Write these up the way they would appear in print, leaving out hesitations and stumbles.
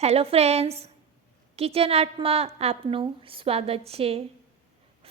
Hello friends, kitchen આર્ટમાં આપનું સ્વાગત છે.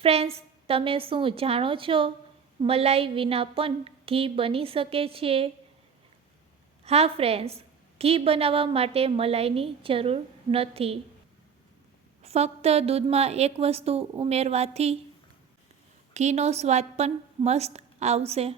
ફ્રેન્ડ્સ, તમે શું જાણો છો? મલાઈ વિના પણ ઘી બની શકે છે. હા ફ્રેન્ડ્સ, ઘી બનાવવા માટે મલાઈની જરૂર નથી. ફક્ત દૂધમાં એક વસ્તુ ઉમેરવાથી ઘીનો સ્વાદ પણ મસ્ત આવશે.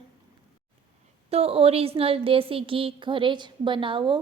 તો ઓરિજિનલ દેશી ઘી ઘરે જ બનાવો.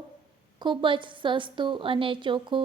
ખૂબ જ સસ્તું અને ચોખ્ખું.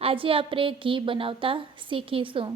આજે આપણે ઘી બનાવતા શીખીશું.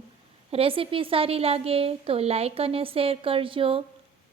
રેસીપી સારી લાગે તો લાઈક અને શેર કરજો.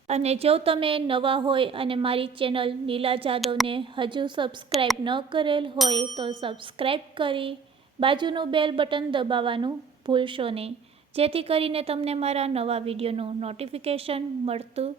અને જો તમે નવા હોય અને મારી ચેનલ નીલા જાદવને હજુ સબસ્ક્રાઈબ ન કરેલ હોય તો સબસ્ક્રાઈબ કરી બાજુનું બેલ બટન દબાવવાનું ભૂલશો નહીં, જેથી કરીને તમને મારા નવા વિડીયોનું નોટિફિકેશન મળતું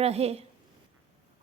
રહે.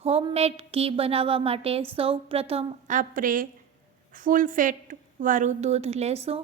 હોમમેડ ઘી બનાવવા માટે સૌ પ્રથમ આપણે ફૂલ ફેટવાળું દૂધ લેશું.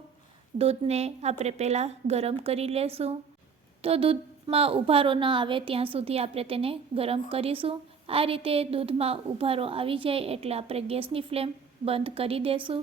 દૂધને આપણે પહેલાં ગરમ કરી લેશું. તો દૂધમાં ઉભારો ન આવે ત્યાં સુધી આપણે તેને ગરમ કરીશું. આ રીતે દૂધમાં ઉભારો આવી જાય એટલે આપણે ગેસની ફ્લેમ બંધ કરી દેશું.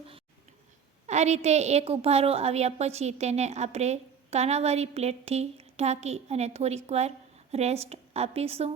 આ રીતે એક ઉભારો આવ્યા પછી તેને આપણે કાણાવાળી પ્લેટથી ઢાંકી અને થોડીક વાર રેસ્ટ આપીશું.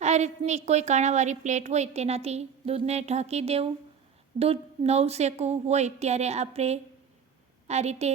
આ રીતની કોઈ કાણાવાળી પ્લેટ હોય તેનાથી દૂધને ઢાંકી દેવું. દૂધ નવશેકું હોય ત્યારે આપણે આ રીતે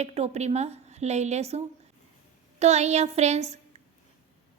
એક ટોપરીમાં લઈ લેશું. તો અહીંયા ફ્રેન્ડ્સ,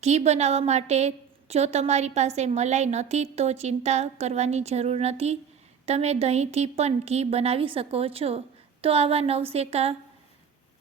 ઘી બનાવવા માટે જો તમારી પાસે મલાઈ નથી તો ચિંતા કરવાની જરૂર નથી. તમે દહીંથી પણ ઘી બનાવી શકો છો. તો આવા નવશેકા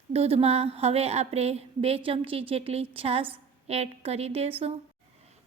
દૂધમાં હવે આપણે 2 ચમચી જેટલી છાશ એડ કરી દઈશું.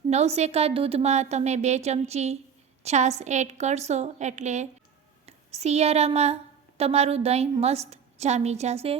નવશેકા દૂધમાં તમે 2 ચમચી છાશ એડ કરશો એટલે શિયાળામાં તમારું દહીં મસ્ત જામી જશે.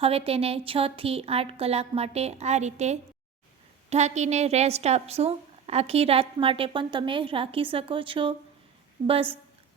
હવે તેને 6 થી 8 કલાક માટે આ રીતે ઢાંકીને રેસ્ટ આપશું. આખી રાત માટે પણ તમે રાખી શકો છો. બસ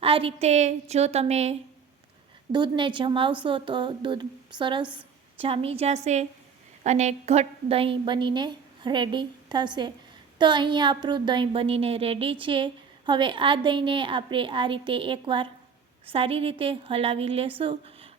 આ રીતે જો તમે દૂધને જમાવશો તો દૂધ સરસ જામી જશે અને ઘટ દહીં બનીને રેડી થશે. તો અહીંયા આપણું દહીં બનીને રેડી છે. હવે આ દહીંને આપણે આ રીતે એકવાર સારી રીતે હલાવી લેશું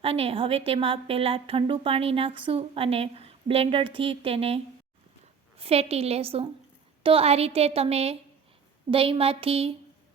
અને હવે તેમાં પહેલાં ઠંડુ પાણી નાખશું અને બ્લેન્ડરથી તેને ફેટી લેશું. તો આ રીતે તમે દહીંમાંથી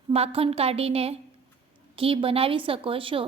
માખણ કાઢીને ઘી બનાવી શકો છો.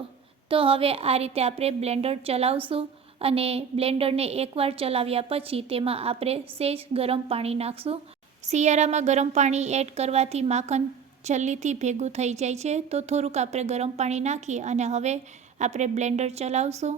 તો હવે આ રીતે આપણે બ્લેન્ડર ચલાવશું અને બ્લેન્ડરને એકવાર ચલાવ્યા પછી તેમાં આપણે સહેજ ગરમ પાણી નાખશું. શિયાળામાં ગરમ પાણી એડ કરવાથી માખણ જલ્દીથી ભેગું થઈ જાય છે. તો થોડુંક આપણે ગરમ પાણી નાખી અને હવે આપણે બ્લેન્ડર ચલાવશું.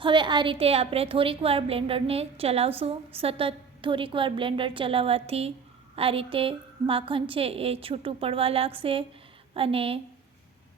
હવે આ રીતે આપણે થોડીક વાર બ્લેન્ડરને ચલાવશું. સતત થોડીક વાર બ્લેન્ડર ચલાવવાથી આ રીતે માખણ છે એ છૂટું પડવા લાગશે અને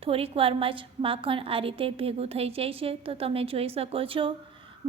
થોડીક વારમાં જ માખણ આ રીતે ભેગું થઈ જાય છે. તો તમે જોઈ શકો છો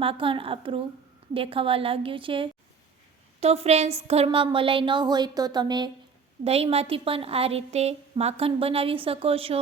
માખણ આપણું દેખાવા લાગ્યું છે. તો ફ્રેન્ડ્સ, ઘરમાં મલાઈ ન હોય તો તમે દહીંમાંથી પણ આ રીતે માખણ બનાવી શકો છો.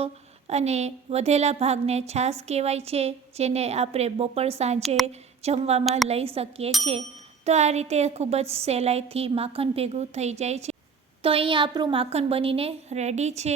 અને વધેલા ભાગને છાશ કહેવાય છે, જેને આપણે બપોર સાંજે જમવામાં લઈ શકીએ છીએ. તો આ રીતે ખૂબ જ સહેલાઈથી માખણ ભેગું થઈ જાય છે. તો અહીંયા આપણું માખણ બનીને રેડી છે.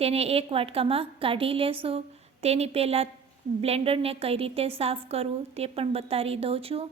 તેને એક વાટકામાં કાઢી લેશું. તેની પહેલાં બ્લેન્ડરને કઈ રીતે સાફ કરવું તે પણ બતાવી દઉં છું.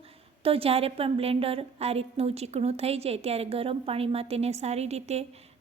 તો જ્યારે પણ બ્લેન્ડર આ રીતનું ચીકણું થઈ જાય ત્યારે ગરમ પાણીમાં તેને સારી રીતે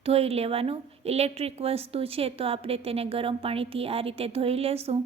ધોઈ લેવાનું. ઇલેક્ટ્રિક વસ્તુ છે તો આપણે તેને ગરમ પાણીથી આ રીતે ધોઈ લેશું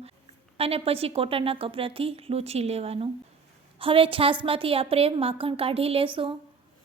અને પછી કોટનના કપડાથી લૂછી લેવાનું. હવે છાશમાંથી આપણે માખણ કાઢી લેશું.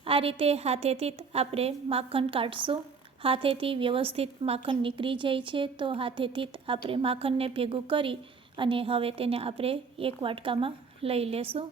આ રીતે હાથેથી જ આપણે માખણ કાઢશું. હાથેથી વ્યવસ્થિત માખણ નીકળી જાય છે. તો હાથેથી જ આપણે માખણને ભેગું કરી અને હવે તેને આપણે એક વાટકામાં લઈ લેશું.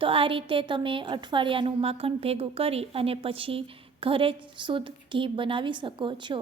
તો આ રીતે તમે અઠવાડિયાનું માખણ ભેગું કરી અને પછી ઘરે જ શુદ્ધ ઘી બનાવી શકો છો.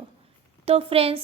તો ફ્રેન્ડ્સ,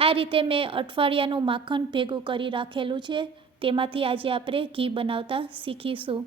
આ રીતે મેં અઠવાડિયાનું માખણ ભેગું કરી રાખેલું છે. તેમાંથી આજે આપણે ઘી બનાવતા શીખીશું.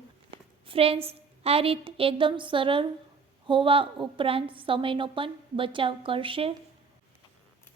ફ્રેન્ડ્સ, આ રીત એકદમ સરળ હોવા ઉપરાંત સમયનો પણ બચાવ કરશે.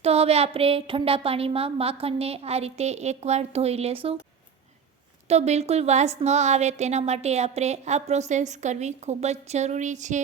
તો હવે આપણે ઠંડા પાણીમાં માખણને આ રીતે એકવાર ધોઈ લેશું. તો બિલકુલ વાસ ન આવે તેના માટે આપણે આ પ્રોસેસ કરવી ખૂબ જ જરૂરી છે.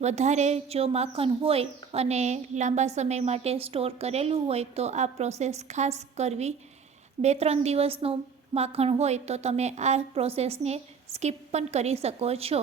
વધારે જો માખણ હોય અને લાંબા સમય માટે સ્ટોર કરેલું હોય તો આ પ્રોસેસ ખાસ કરવી. 2-3 દિવસનું માખણ હોય તો તમે આ પ્રોસેસને સ્કીપ પણ કરી શકો છો.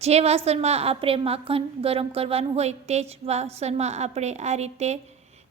જે વાસણમાં આપણે માખણ ગરમ કરવાનું હોય તે જ વાસણમાં આપણે આ રીતે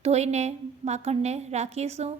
ધોઈને માખણને રાખીશું.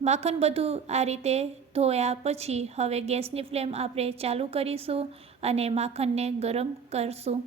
માખણ બધું આ રીતે ધોયા પછી હવે ગેસની ફ્લેમ આપણે ચાલુ કરીશું અને માખણને ગરમ કરશું.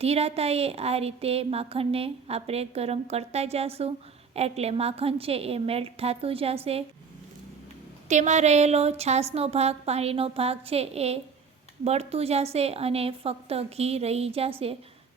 ધીરા તાઈએ આ રીતે માખણને આપણે ગરમ કરતા જઈશું એટલે માખણ છે એ મેલ્ટ થતું જશે. તેમાં રહેલો છાશનો ભાગ, પાણીનો ભાગ છે એ બળતું જશે અને ફક્ત ઘી રહી જશે.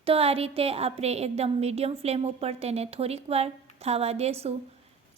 તો આ રીતે આપણે એકદમ મીડિયમ ફ્લેમ ઉપર તેને થોડીક વાર થવા દેશું.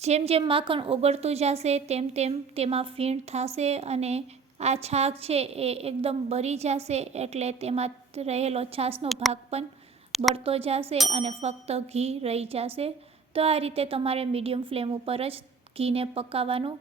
જેમ જેમ માખણ ઓગળતું જશે તેમ તેમ તેમાં ફીણ થશે અને આ છાશ છે એ એકદમ બળી જશે એટલે તેમાં રહેલો છાશનો ભાગ પણ બળતો જશે અને ફક્ત ઘી રહી જશે. તો આ રીતે તમારે મીડિયમ ફ્લેમ ઉપર જ ઘીને પકાવવાનું.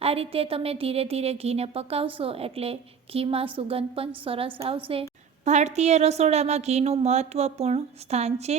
આ રીતે તમે ધીરે ધીરે ઘીને પકાવશો એટલે ઘીમાં સુગંધ પણ સરસ આવશે. ભારતીય રસોડામાં ઘીનું મહત્વપૂર્ણ સ્થાન છે.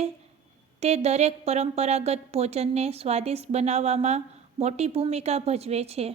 તે દરેક પરંપરાગત ભોજનને સ્વાદિષ્ટ બનાવવામાં મોટી ભૂમિકા ભજવે છે.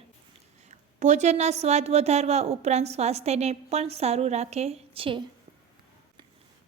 ભોજનના સ્વાદ વધારવા ઉપરાંત સ્વાસ્થ્યને પણ સારું રાખે છે.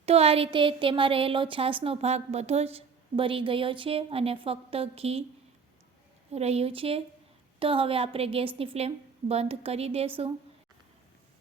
તો આ રીતે તેમાં રહેલો છાશનો ભાગ બધો જ બળી ગયો છે અને ફક્ત ઘી રહ્યું છે. તો હવે આપણે ગેસની ફ્લેમ બંધ કરી દઈશું.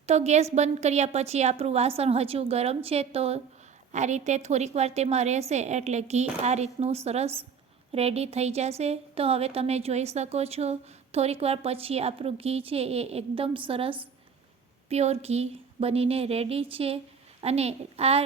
તો ગેસ બંધ કર્યા પછી આપણું વાસણ હજુ ગરમ છે તો આ રીતે થોડીક વાર તેમાં રહેશે એટલે ઘી આ રીતનું સરસ રેડી થઈ જશે. તો હવે તમે જોઈ શકો છો થોડીક વાર પછી આપણું ઘી છે એ એકદમ સરસ પ્યોર ઘી બનીને રેડી છે અને આ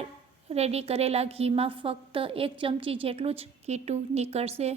રેડી કરેલા ઘીમાં ફક્ત 1 ચમચી જેટલું જ કીટું નીકળશે.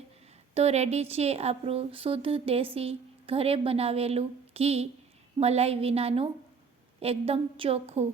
તો રેડી છે આપણું શુદ્ધ દેશી ઘરે બનાવેલું ઘી, મલાઈ વિનાનું, એકદમ ચોખ્ખું.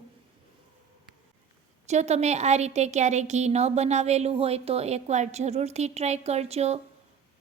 જો તમે આ રીતે ક્યારેય ઘી ન બનાવેલું હોય તો એકવાર જરૂરથી ટ્રાય કરજો.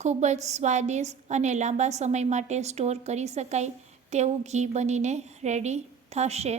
ખૂબ જ સ્વાદિષ્ટ અને લાંબા સમય માટે સ્ટોર કરી શકાય તેવું ઘી બનીને રેડી થશે.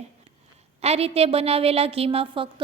આ રીતે બનાવેલા ઘીમાં ફક્ત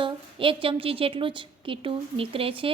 1 ચમચી જેટલું જ કીટું નીકળે છે.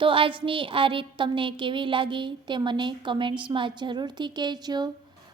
તો આજની આ રીત તમને કેવી લાગી તે મને કમેન્ટ્સમાં જરૂરથી કહેજો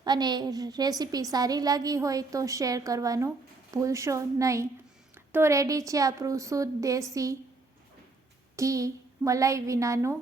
અને રેસીપી સારી લાગી હોય તો શેર કરવાનું ભૂલશો નહીં. તો રેડી છે આપણું શુદ્ધ દેશી ઘી, મલાઈ વિનાનું.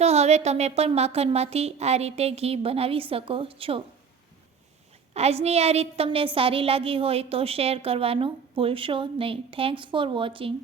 તો હવે તમે પણ માખણમાંથી આ રીતે ઘી બનાવી શકો છો. આજની આ રીત તમને સારી લાગી હોય તો શેર કરવાનું ભૂલશો નહીં. Thanks for watching.